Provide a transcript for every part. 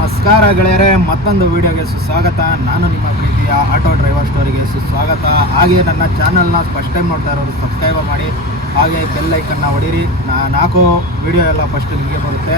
ನಮಸ್ಕಾರ ಗೆಳೆಯರೆ, ಮತ್ತೊಂದು ವಿಡಿಯೋಗೆ ಸುಸ್ವಾಗತ. ನಾನು ನಿಮ್ಮ ಪ್ರೀತಿಯ ಆಟೋ ಡ್ರೈವರ್ ಸ್ಟೋರಿಗೆ ಸುಸ್ವಾಗತ. ಹಾಗೆ ನನ್ನ ಚಾನಲ್ನ ಫಸ್ಟ್ ಟೈಮ್ ನೋಡ್ತಾ ಇರೋರು ಸಬ್ಸ್ಕ್ರೈಬ್ ಮಾಡಿ, ಹಾಗೆ ಬೆಲ್ ಐಕನ್ನ ಹೊಡೀರಿ. ನಾನು ಹಾಕೋ ವಿಡಿಯೋ ಎಲ್ಲ ಫಸ್ಟ್ ನಿಮಗೆ ಬರುತ್ತೆ.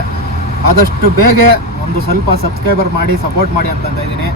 ಆದಷ್ಟು ಬೇಗ ಒಂದು ಸ್ವಲ್ಪ ಸಬ್ಸ್ಕ್ರೈಬರ್ ಮಾಡಿ ಸಪೋರ್ಟ್ ಮಾಡಿ ಅಂತ ಇದ್ದೀನಿ.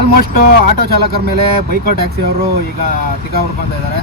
ಆಲ್ಮೋಸ್ಟ್ ಆಟೋ ಚಾಲಕರ ಮೇಲೆ ಬೈಕೋ ಟ್ಯಾಕ್ಸಿ ಅವರು ಈಗ ತಿಕಾ ಹುಡ್ಕೊತಾ ಇದ್ದಾರೆ.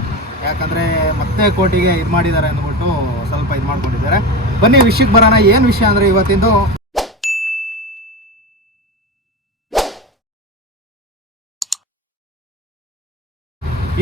ಯಾಕಂದರೆ ಮತ್ತೆ ಕೋರ್ಟಿಗೆ ಇದು ಮಾಡಿದ್ದಾರೆ ಅಂದ್ಬಿಟ್ಟು ಸ್ವಲ್ಪ ಇದು ಮಾಡ್ಕೊಂಡಿದ್ದಾರೆ. ಬನ್ನಿ ವಿಷಯಕ್ಕೆ ಬರೋಣ. ಏನು ವಿಷಯ ಅಂದರೆ, ಇವತ್ತಿಂದು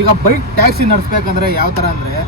ಈಗ ಬೈಕ್ ಟ್ಯಾಕ್ಸಿ ನಡೆಸ್ಬೇಕಂದ್ರೆ ಯಾವ ಥರ ಅಂದರೆ,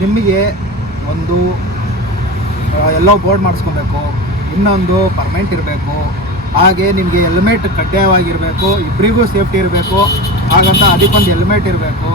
ನಿಮಗೆ ಒಂದು ಎಲ್ಲೋ ಬೋರ್ಡ್ ಮಾಡಿಸ್ಕೊಬೇಕು, ಇನ್ನೊಂದು ಪರ್ಮನೆಂಟ್ ಇರಬೇಕು, ಹಾಗೆ ನಿಮಗೆ ಹೆಲ್ಮೆಟ್ ಕಡ್ಡಾಯವಾಗಿರಬೇಕು, ಇಬ್ಬರಿಗೂ ಸೇಫ್ಟಿ ಇರಬೇಕು. ಹಾಗಂತ ಅದಕ್ಕೊಂದು ಹೆಲ್ಮೆಟ್ ಇರಬೇಕು,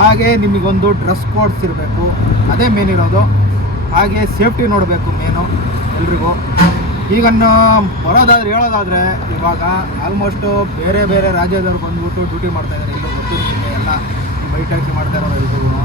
ಹಾಗೆ ನಿಮಗೊಂದು ಡ್ರೆಸ್ ಕೋಡ್ಸ್ ಇರಬೇಕು, ಅದೇ ಮೇನ್ ಇರೋದು. ಹಾಗೆ ಸೇಫ್ಟಿ ನೋಡಬೇಕು ಮೇನು ಎಲ್ರಿಗೂ. ಈಗ ಬರೋದಾದ್ರೆ ಹೇಳೋದಾದರೆ, ಇವಾಗ ಆಲ್ಮೋಸ್ಟು ಬೇರೆ ಬೇರೆ ರಾಜ್ಯದವ್ರು ಬಂದುಬಿಟ್ಟು ಡ್ಯೂಟಿ ಮಾಡ್ತಾಯಿದ್ದಾರೆ. ಇಲ್ಲೂ ಗೊತ್ತಿರುತ್ತೆ ಎಲ್ಲ ಬೈಕ್ ಟ್ಯಾಕ್ಸಿ ಮಾಡ್ತಾ ಇರೋರು ಎಲ್ರಿಗೂ.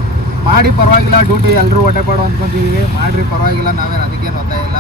ಮಾಡಿ ಪರವಾಗಿಲ್ಲ, ಡ್ಯೂಟಿ ಎಲ್ಲರೂ ಹೊಟ್ಟೆಪಾಡು ಅಂದ್ಕೊಂತೀವಿ, ಮಾಡಿರಿ ಪರವಾಗಿಲ್ಲ, ನಾವೇನು ಅದಕ್ಕೇನು ಒತ್ತಾಯ ಇಲ್ಲ.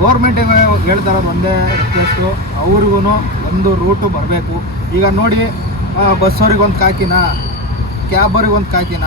ಗೌರ್ಮೆಂಟಿಗೆ ಹೇಳ್ತಾ ಇರೋದು ಒಂದೇ ರಿಕ್ವೆಸ್ಟು, ಅವ್ರಿಗೂ ಒಂದು ರೂಟು ಬರಬೇಕು. ಈಗ ನೋಡಿ, ಬಸ್ಸವ್ರಿಗೆ ಒಂದು ಕಾಕಿನ, ಕ್ಯಾಬವ್ರಿಗೆ ಒಂದು ಕಾಕಿನ,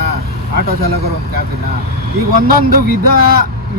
ಆಟೋ ಚಾಲಕರು ಒಂದು ಕ್ಯಾಬಿನ, ಈಗ ಒಂದೊಂದು ವಿಧ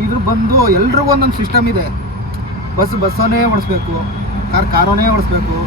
ಇದ್ರ ಬಂದು ಎಲ್ರಿಗೂ ಒಂದೊಂದು ಸಿಸ್ಟಮ್ ಇದೆ. ಬಸ್ಸನ್ನೇ ಓಡಿಸ್ಬೇಕು, ಕಾರನ್ನೇ ಓಡಿಸ್ಬೇಕು,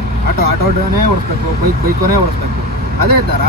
ಆಟೋನೇ ಓಡಿಸ್ಬೇಕು, ಬೈಕನ್ನೇ ಓಡಿಸ್ಬೇಕು. ಅದೇ ಥರ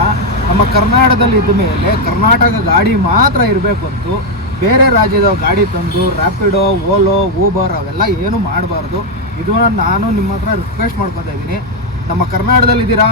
ನಮ್ಮ ಕರ್ನಾಟಕದಲ್ಲಿ ಇದ್ದ ಮೇಲೆ ಕರ್ನಾಟಕ ಗಾಡಿ ಮಾತ್ರ ಇರಬೇಕು ಹೊತ್ತು ಬೇರೆ ರಾಜ್ಯದ ಗಾಡಿ ತಂದು ರ್ಯಾಪಿಡೋ, ಓಲೋ, ಊಬರ್ ಅವೆಲ್ಲ ಏನು ಮಾಡಬಾರ್ದು. ಇದನ್ನ ನಾನು ನಿಮ್ಮ ಹತ್ರ ರಿಕ್ವೆಸ್ಟ್ ಮಾಡ್ಕೊತಾ ಇದ್ದೀನಿ. ನಮ್ಮ ಕರ್ನಾಟಕದಲ್ಲಿ ಇದ್ದೀರಾ,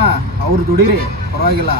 ಅವ್ರು ದುಡೀರಿ ಪರವಾಗಿಲ್ಲ.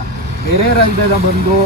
ಬೇರೆ ರಾಜ್ಯದ ಬಂದು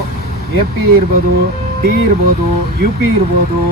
AP ಇರ್ಬೋದು, T ಇರ್ಬೋದು, UP ಇರ್ಬೋದು,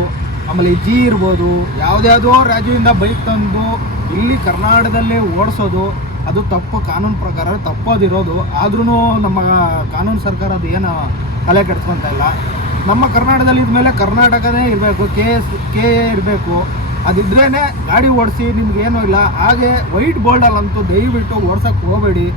ಆಮೇಲೆ G ಇರ್ಬೋದು, ಯಾವುದ್ಯಾವುದೋ ರಾಜ್ಯದಿಂದ ಬೈಕ್ ತಂದು ಇಲ್ಲಿ ಕರ್ನಾಟಕದಲ್ಲೇ ಓಡಿಸೋದು ಅದು ತಪ್ಪು. ಕಾನೂನು ಪ್ರಕಾರ ತಪ್ಪೋದಿರೋದು. ಆದ್ರೂ ನಮ್ಮ ಕಾನೂನು ಸರ್ಕಾರ ಅದು ಏನು ತಲೆ ಕೆಡಿಸ್ಕೊತಾ ಇಲ್ಲ. ನಮ್ಮ ಕರ್ನಾಟಕದಲ್ಲಿ ಇದ್ಮೇಲೆ ಕರ್ನಾಟಕನೇ ಇರಬೇಕು, ಕೆ ಇರಬೇಕು. ಅದಿದ್ರೇ ಗಾಡಿ ಓಡಿಸಿ, ನಿಮ್ಗೇನೂ ಇಲ್ಲ. ಹಾಗೆ ವೈಟ್ ಬೋರ್ಡಲ್ಲಂತೂ ದಯವಿಟ್ಟು ಓಡ್ಸೋಕ್ಕೆ ಹೋಗಬೇಡಿ.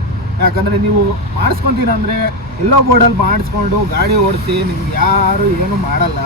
ಯಾಕಂದರೆ ನೀವು ಮಾಡಿಸ್ಕೊತೀನಿ ಅಂದರೆ ಎಲ್ಲೋ ಬೋರ್ಡಲ್ಲಿ ಮಾಡಿಸ್ಕೊಂಡು ಗಾಡಿ ಓಡಿಸಿ, ನಿಮ್ಗೆ ಯಾರು ಏನೂ ಮಾಡಲ್ಲ.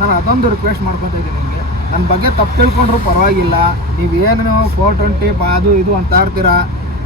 ನಾನು ಅದೊಂದು ರಿಕ್ವೆಸ್ಟ್ ಮಾಡ್ಕೊತಾ ಇದ್ದೀನಿ ನಿಮಗೆ. ನನ್ನ ಬಗ್ಗೆ ತಪ್ಪು ತಿಳ್ಕೊಂಡ್ರೂ ಪರವಾಗಿಲ್ಲ, ನೀವೇನು 420 ಅದು ಇದು ಅಂತ ಇರ್ತೀರಾ,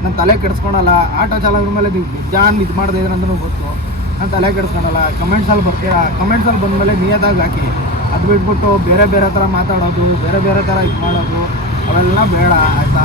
ನಾನು ತಲೆ ಕೆಡಿಸ್ಕೊಳಲ್ಲ. ಆಟೋ ಚಾಲಕರ ಮೇಲೆ ನೀವು ನಿಜಾನ್ ಇದು ಮಾಡದೇ ಇದ್ರೆ ಅಂತಲೂ ಗೊತ್ತು, ನಾನು ತಲೆ ಕೆಡಿಸ್ಕೊಳಲ್ಲ. ಕಮೆಂಟ್ಸಲ್ಲಿ ಬರ್ತೀರಾ, ಕಮೆಂಟ್ಸಲ್ಲಿ ಬಂದಮೇಲೆ ನಿಯತ್ತಾಗಿ ಹಾಕಿ. ಅದು ಬಿಟ್ಬಿಟ್ಟು ಬೇರೆ ಬೇರೆ ಥರ ಮಾತಾಡೋದು, ಬೇರೆ ಬೇರೆ ಥರ ಇದು ಮಾಡೋದು ಅವೆಲ್ಲ ಬೇಡ, ಆಯಿತಾ?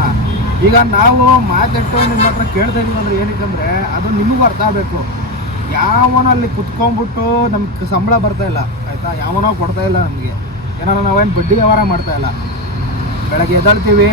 ಈಗ ನಾವು ಮಾತಿಟ್ಟು ನಿಮ್ಮ ಹತ್ರ ಕೇಳ್ತಾ ಇದ್ದೀವಿ ಅಂದರೆ ಏನಕ್ಕಂದರೆ, ಅದು ನಿಮಗೂ ಅರ್ಥ ಆಗಬೇಕು. ಯಾವನಲ್ಲಿ ಕುತ್ಕೊಂಡ್ಬಿಟ್ಟು ನಮ್ಗೆ ಸಂಬಳ ಬರ್ತಾಯಿಲ್ಲ, ಆಯಿತಾ? ಯಾವನೋ ಕೊಡ್ತಾಯಿಲ್ಲ ನಮಗೆ. ಏನಾರು ನಾವೇನು ಬಡ್ಡಿ ವ್ಯವಹಾರ ಮಾಡ್ತಾಯಿಲ್ಲ. ಬೆಳಗ್ಗೆ ಎದ್ದೇಳ್ತೀವಿ,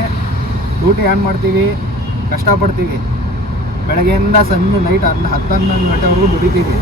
ಡ್ಯೂಟಿ ಆನ್ ಮಾಡ್ತೀವಿ, ಕಷ್ಟಪಡ್ತೀವಿ. ಬೆಳಗ್ಗೆಯಿಂದ ಸಂಜೆ ನೈಟ್ 10-11 ಗಂಟೆವರೆಗೂ ದುಡಿತೀವಿ.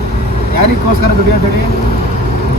ಯಾರಿಗೋಸ್ಕರ ದುಡಿಯೋದಡಿ?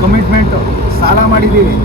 ಕಮಿಟ್ಮೆಂಟು, ಸಾಲ ಮಾಡಿದ್ದೀವಿ,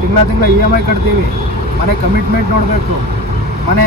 ತಿಂಗಳ EMI ಕಟ್ತೀವಿ, ಮನೆ ಕಮಿಟ್ಮೆಂಟ್ ನೋಡಬೇಕು, ಮನೆ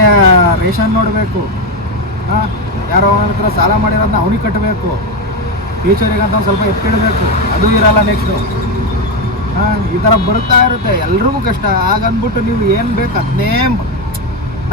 ರೇಷನ್ ನೋಡಬೇಕು, ಯಾರೋ ಅವನ ಹತ್ರ ಸಾಲ ಮಾಡಿರೋದನ್ನ ಅವನಿಗೆ ಕಟ್ಟಬೇಕು, ಫ್ಯೂಚರಿಗೆ ಅಂತ ಒಂದು ಸ್ವಲ್ಪ ಎತ್ತಿಡಬೇಕು, ಅದು ಇರಲ್ಲ ನೆಕ್ಸ್ಟು. ಈ ಥರ ಬರ್ತಾ ಇರುತ್ತೆ, ಎಲ್ರಿಗೂ ಕಷ್ಟ. ಹಾಗಂದ್ಬಿಟ್ಟು ನೀವು ಏನು ಬೇಕು ಅದನ್ನೇ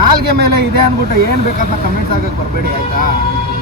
ನಾಲ್ಗೆ ಮೇಲೆ ಇದೆ ಅಂದ್ಬಿಟ್ಟು ಏನು ಬೇಕಂತ ಕಮೆಂಟ್ಸ್ ಹಾಕಕ್ಕೆ ಬರಬೇಡಿ, ಆಯಿತಾ?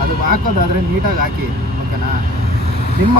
ಅದು ಹಾಕೋದಾದರೆ ನೀಟಾಗಿ ಹಾಕಿ, ಓಕೆನಾ? ನಿಮ್ಮ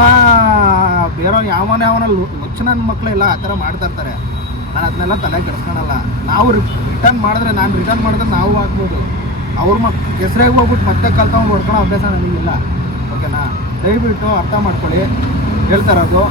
ಬೇರೆಯವ್ರು ಯಾವನ ಲಕ್ಷಣ ಮಕ್ಕಳೆಲ್ಲ ಆ ಥರ ಮಾಡ್ತಾ ಇರ್ತಾರೆ. ನಾನು ಅದನ್ನೆಲ್ಲ ತಲೆ ಕೆಡಿಸ್ಕೊಳಲ್ಲ. ನಾವು ರಿಟರ್ನ್ ಮಾಡಿದ್ರೆ ನಾವು ಹಾಕ್ಬೋದು. ಅವ್ರ ಕೆಸರಿಗೆ ಹೋಗ್ಬಿಟ್ಟು ಮತ್ತೆ ಕಲ್ತ್ಕೊಂಡು ಹೊಡ್ಕೊಳ್ಳೋ ಅಭ್ಯಾಸ ನನಗಿಲ್ಲ, ಓಕೆನಾ? ದಯವಿಟ್ಟು ಅರ್ಥ ಮಾಡ್ಕೊಳ್ಳಿ. ಹೇಳ್ತಾ ಇರೋದು,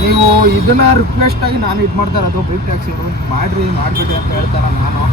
ನೀವು ಇದನ್ನು ರಿಕ್ವೆಸ್ಟಾಗಿ ನಾನು ಇದು ಮಾಡ್ತಾ ಇರೋದು, ಬೈಕ್ ಟ್ಯಾಕ್ಸಿಗಳು ಮಾಡಿಬಿಡಿ ಅಂತ ಹೇಳ್ತಾರೆ ನಾನು.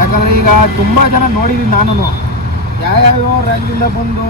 ಯಾಕಂದರೆ ಈಗ ತುಂಬ ಜನ ನೋಡಿದ್ದೀನಿ ನಾನು, ಯಾವ್ಯಾವ ರಾಜ್ಯದಿಂದ ಬಂದು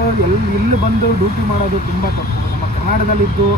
ಇಲ್ಲಿ ಬಂದು ಡ್ಯೂಟಿ ಮಾಡೋದು ತುಂಬ ತಪ್ಪು. ನಮ್ಮ ಕರ್ನಾಟಕದಲ್ಲಿದ್ದು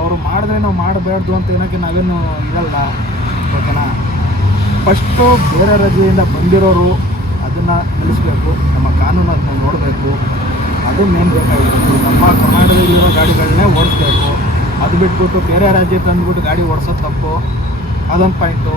ಅವರು ಮಾಡಿದ್ರೆ ನಾವು ಮಾಡಬಾರ್ದು ಅಂತ ಏನಕ್ಕೆ ನಾವೇನು ಇರಲ್ಲ, ಓಕೆನಾ? ಫಸ್ಟು ಬೇರೆ ರಾಜ್ಯದಿಂದ ಬಂದಿರೋರು ಅದನ್ನು ನಿಲ್ಲಿಸ್ಬೇಕು, ನಮ್ಮ ಕಾನೂನು ಅದನ್ನ ನೋಡಬೇಕು, ಅದು ಮೇನ್ ಬೇಕಾಗಿತ್ತು. ನಮ್ಮ ಕರ್ನಾಟಕದಲ್ಲಿರೋ ಗಾಡಿಗಳನ್ನೇ ಓಡಿಸ್ಬೇಕು. ಅದು ಬಿಟ್ಬಿಟ್ಟು ಬೇರೆ ರಾಜ್ಯಕ್ಕೆ ತಂದುಬಿಟ್ಟು ಗಾಡಿ ಓಡಿಸೋದು ತಪ್ಪು, ಅದೊಂದು ಪಾಯಿಂಟು.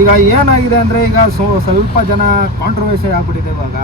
ಈಗ ಏನಾಗಿದೆ ಅಂದರೆ, ಈಗ ಸ್ವಲ್ಪ ಜನ ಕಾಂಟ್ರವರ್ಸಿ ಆಗ್ಬಿಟ್ಟಿದೆ ಇವಾಗ.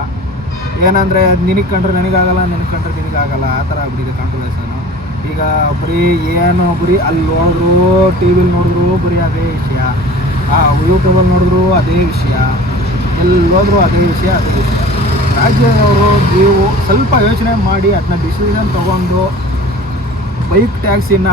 ಏನಂದರೆ, ನಿನಗೆ ಕಂಡ್ರೆ ನನಗಾಗಲ್ಲ, ನಿನಗೆ ಕಂಡ್ರೆ ನಿನಗಾಗಲ್ಲ, ಆ ಥರ ಆಗ್ಬಿಟ್ಟಿದೆ ಕಾಂಟ್ರವರ್ಸಿನು. ಈಗ ಬರೀ ಅಲ್ಲಿ ನೋಡಿದ್ರು, ಟಿ ವಿಲಿ ನೋಡಿದ್ರು ಬರೀ ಅದೇ ವಿಷಯ, ಯೂಟ್ಯೂಬಲ್ಲಿ ನೋಡಿದ್ರು ಅದೇ ವಿಷಯ, ಎಲ್ಲೋದ್ರೂ ಅದೇ ವಿಷಯ. ರಾಜ್ಯದವರು ನೀವು ಸ್ವಲ್ಪ ಯೋಚನೆ ಮಾಡಿ ಅದನ್ನ ಡಿಸಿಷನ್ ತೊಗೊಂಡು ಬೈಕ್ ಟ್ಯಾಕ್ಸಿನ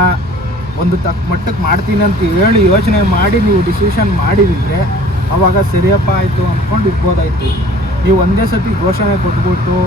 ಒಂದು ಮಟ್ಟಕ್ಕೆ ಮಾಡ್ತೀನಿ ಅಂತ ಹೇಳಿ ಯೋಚನೆ ಮಾಡಿ ನೀವು ಡಿಸಿಷನ್ ಮಾಡಿದರೆ ಅವಾಗ ಸರಿಯಪ್ಪ ಆಯಿತು ಅಂದ್ಕೊಂಡು ಇರ್ಬೋದಾಯ್ತು. ನೀವು ಒಂದೇ ಸತಿ ಘೋಷಣೆ ಕೊಟ್ಬಿಟ್ಟು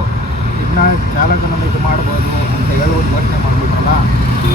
ಇದನ್ನ ಚಾಲಕನನ್ನು ಇದು ಮಾಡ್ಬೋದು ಅಂತ ಹೇಳೋದು ಘೋಷಣೆ ಮಾಡಿಬಿಟ್ರಲ್ಲ,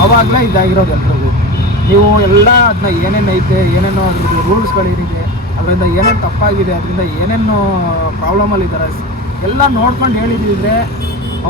ಅವಾಗಲೇ ಇದಾಗಿರೋದು ಎಲ್ರಿಗೂ. ನೀವು ಎಲ್ಲ ಅದನ್ನ ಏನೇನು ಐತೆ, ಏನೇನೋ ಅದ್ರದ್ದು ರೂಲ್ಸ್ಗಳೇನಿದೆ, ಅದರಿಂದ ಏನೇನು ತಪ್ಪಾಗಿದೆ, ಅದರಿಂದ ಏನೇನು ಪ್ರಾಬ್ಲಮಲ್ಲಿದ್ದಾರೆ ಎಲ್ಲ ನೋಡ್ಕೊಂಡು ಹೇಳಿದ್ರೆ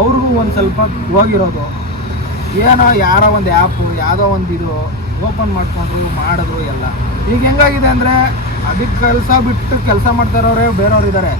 ಅವ್ರಿಗೂ ಒಂದು ಸ್ವಲ್ಪ ಹೋಗಿರೋದು. ಏನೋ ಯಾರೋ ಒಂದು ಆ್ಯಪು, ಯಾವುದೋ ಒಂದು ಇದು ಓಪನ್ ಮಾಡ್ಕೊಂಡ್ರು ಮಾಡಿದ್ರು ಎಲ್ಲ. ಈಗ ಹೆಂಗಾಗಿದೆ ಅಂದರೆ ಅದಕ್ಕೆ ಕೆಲಸ ಮಾಡ್ತಾ ಇರೋರೇ ಬೇರೆಯವ್ರು ಇದ್ದಾರೆ,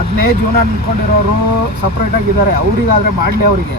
ಅದನ್ನೇ ಜೀವನ ನಿಂತ್ಕೊಂಡಿರೋರು ಸಪ್ರೇಟಾಗಿದ್ದಾರೆ. ಅವರಿಗಾದರೆ ಮಾಡಲಿ. ಅವರಿಗೆ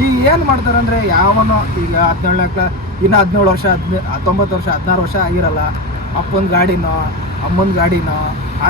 ಈಗ ಏನು ಮಾಡ್ತಾರೆ ಅಂದರೆ ಯಾವನೋ ಈಗ 17 ವರ್ಷ 19 ವರ್ಷ 16 ವರ್ಷ ಆಗಿರಲ್ಲ, ಅಪ್ಪನ ಗಾಡಿನೋ ಅಮ್ಮನ ಗಾಡಿನೋ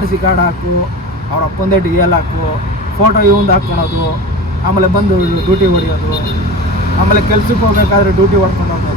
RC ಕಾರ್ಡ್ ಹಾಕು, ಅವ್ರ ಅಪ್ಪಂದೇ DL ಹಾಕು, ಫೋಟೋ ಇವಂದು ಹಾಕ್ಕೊಳೋದು, ಆಮೇಲೆ ಬಂದು ಡ್ಯೂಟಿ ಹೊಡಿಯೋದು, ಆಮೇಲೆ ಕೆಲ್ಸಕ್ಕೆ ಹೋಗ್ಬೇಕಾದ್ರೆ ಡ್ಯೂಟಿ ಹೊಡ್ಕೊಂಡು ಹೋಗೋದು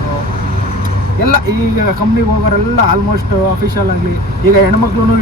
ಎಲ್ಲ. ಈಗ ಕಂಪ್ನಿಗೆ ಹೋಗೋರೆಲ್ಲ ಆಲ್ಮೋಸ್ಟ್ ಅಫಿಷಿಯಲ್ ಆಗಲಿ ಈಗ ಹೆಣ್ಮಕ್ಳು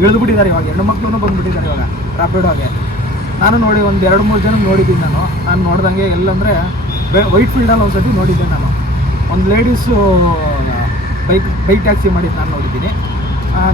ಇಳಿದ್ಬಿಟ್ಟಿದ್ದಾರೆ. ಇವಾಗ ಹೆಣ್ಮಕ್ಳು ಬಂದುಬಿಟ್ಟಿದ್ದಾರೆ ಇವಾಗ ರ್ಯಾಪಿಡೋಗೆ. ನಾನು ನೋಡಿ ಒಂದು 2-3 ಜನ ನೋಡಿದ್ದೀನಿ. ನಾನು ನೋಡ್ದಂಗೆ ಎಲ್ಲಂದರೆ ವೈಟ್ ಫೀಲ್ಡಲ್ಲಿ ಒಂದು ಸತಿ ನೋಡಿದ್ದೆ. ನಾನು ಒಂದು ಲೇಡೀಸು ಬೈಕ್ ಟ್ಯಾಕ್ಸಿ ಮಾಡಿದ್ದು ನಾನು ನೋಡಿದ್ದೀನಿ.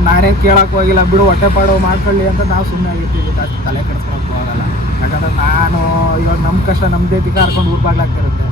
ನಾನೇ ಕೇಳೋಕ್ಕೆ ಹೋಗಿಲ್ಲ, ಬಿಡು ಹೊಟ್ಟೆಪಾಡು ಮಾಡ್ಕೊಳ್ಳಿ ಅಂತ ನಾವು ಸುಮ್ಮನೆ ಆಗಿರ್ತೀವಿ, ಜಾಸ್ತಿ ತಲೆ ಕೆಡಿಸ್ಕೊಳಕ್ಕೆ ಹೋಗಲ್ಲ. ಯಾಕಂದರೆ ನಾನು ಇವಾಗ ನಮ್ಮ ಕಷ್ಟ ನಮ್ಮದೇ ಕರ್ಕೊಂಡು ಊರ್ಬಾಗ್ಲಾಗ್ತಿರುತ್ತೆ.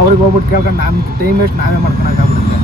ಅವ್ರಿಗೆ ಹೋಗ್ಬಿಟ್ಟು ಕೇಳ್ಕೊಂಡು ನಮ್ಮ ಟೈಮ್ ವೇಸ್ಟ್ ನಾವೇ ಮಾಡ್ಕೊಳಕ್ಕಾಗ್ಬಿಡುತ್ತೆ.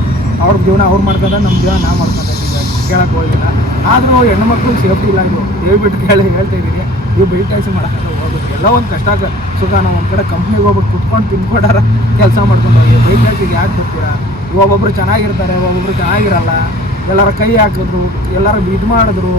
ಅವ್ರ ಜೀವನ ಅವ್ರು ಮಾಡ್ಕೊಂಡ್ರೆ ನಮ್ಮ ಜೀವನ ನಾವು ಮಾಡ್ಕೊತೀವಿ, ಕೇಳೋಕ್ಕೆ ಹೋಗಿಲ್ಲ. ಆದರೂ ಹೆಣ್ಮಕ್ಳಿಗೆ ಸೇಫ್ಟಿ ಇಲ್ಲ. ಇದು ಹೇಳ್ಬಿಟ್ಟು ಹೇಳ್ತಾಯಿದ್ದೀನಿ, ನೀವು ಬೈಕ್ ಟ್ಯಾಕ್ಸಿ ಮಾಡೋಕ್ಕಂತ ಹೋಗುತ್ತೆ. ಎಲ್ಲ ಒಂದು ಕಷ್ಟ ಸುಖ. ನಾವು ಒಂದು ಕಡೆ ಕಂಪ್ನಿಗೆ ಹೋಗ್ಬಿಟ್ಟು ಕುತ್ಕೊಂಡು ತಿನ್ಕೊಂಡಾರ ಕೆಲಸ ಮಾಡ್ಕೊಂಡು ಹೋಗಿ ಬೈಕ್ ಟ್ಯಾಕ್ಸಿಗೆ ಯಾಕೆ ಬರ್ತೀರಾ? ಒಬ್ಬೊಬ್ಬರು ಚೆನ್ನಾಗಿರ್ತಾರೆ, ಒಬ್ಬೊಬ್ಬರು ಚೆನ್ನಾಗಿರಲ್ಲ. ಎಲ್ಲರ ಕೈ ಹಾಕಿದ್ರು, ಎಲ್ಲರೂ ಇದು ಮಾಡಿದ್ರು,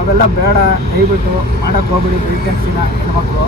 ಅವೆಲ್ಲ ಬೇಡ. ದಯವಿಟ್ಟು ಮಾಡೋಕ್ಕೆ ಹೋಗ್ಬಿಡಿ ಬೈಕ್ ಟ್ಯಾಕ್ಸಿನ. ಹೆಣ್ಮಕ್ಳು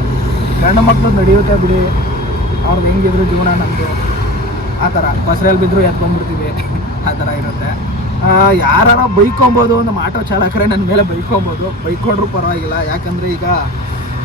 ಗಂಡು ಮಕ್ಕಳು ನಡೆಯುತ್ತೆ ಬಿಡಿ, ಅವ್ರದ್ದು ಹೆಂಗಿದ್ರು ಜೀವನ ನಮ್ಮದು. ಆ ಥರ ಬಸ್ರಲ್ಲಿ ಬಿದ್ದರೂ ಎದ್ದು ಬಂದುಬಿಡ್ತೀವಿ, ಆ ಥರ ಇರುತ್ತೆ. ಯಾರು ಬೈಕೊಬೋದು, ನಮ್ಮ ಆಟೋ ಚಾಲಕರೇ ನನ್ನ ಮೇಲೆ ಬೈಕೊಂಡ್ರೂ ಪರವಾಗಿಲ್ಲ. ಯಾಕಂದರೆ ಈಗ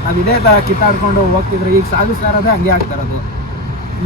ನಾವು ಇದೇ ಥರ ಕಿತ್ತಾಡ್ಕೊಂಡು ಹೋಗ್ತಿದ್ರೆ ಈಗ ಸಾಗಿಸ್ತಾ ಇರೋದೇ ಹಂಗೆ ಆಗ್ತಾ ಇರೋದು.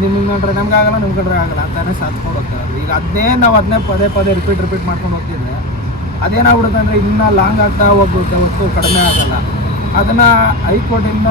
ನಿಮ್ಗೆ ಕಂಡ್ರೆ ನಮಗಾಗಲ್ಲ, ನಿಮ್ಮ ಕಂಡ್ರೆ ಆಗಲ್ಲ ಅಂತಾನೆ ಸಾಧ್ಕೊಂಡು ಹೋಗ್ತಾ ಇರೋದು. ಈಗ ಅದನ್ನೇ ಪದೇ ರಿಪೀಟ್ ಮಾಡ್ಕೊಂಡು ಹೋಗ್ತಿದ್ರೆ ಅದೇನಾಗ್ಬಿಡುತ್ತೆ ಅಂದರೆ ಇನ್ನೂ ಲಾಂಗ್ ಆಗ್ತಾ ಹೋಗ್ಬಿಡುತ್ತೆ, ಹೊತ್ತು ಕಡಿಮೆ ಆಗಲ್ಲ. ಅದನ್ನು ಹೈಕೋರ್ಟಿಂದ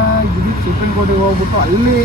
ಸುಪ್ರೀಂ ಕೋರ್ಟಿಗೆ ಹೋಗ್ಬಿಟ್ಟು ಅಲ್ಲಿ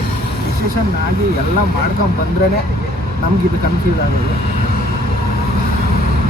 ಡಿಸಿಷನ್ ಆಗಿ ಎಲ್ಲ ಮಾಡ್ಕೊಂಡು ಬಂದ್ರೇ ನಮ್ಗೆ ಇದು ಕನ್ಫ್ಯೂಸ್ ಆಗೋದು.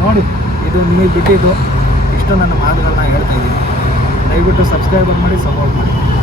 ನೋಡಿ, ಇದು ನಿಮಗೆ ಬಿಟ್ಟಿದ್ದು ಇಷ್ಟು ನನ್ನ ಮಾತುಗಳನ್ನ ಹೇಳ್ತಾಯಿದ್ದೀನಿ. ದಯವಿಟ್ಟು ಸಬ್ಸ್ಕ್ರೈಬರ್ ಮಾಡಿ, ಸಪೋರ್ಟ್ ಮಾಡಿ.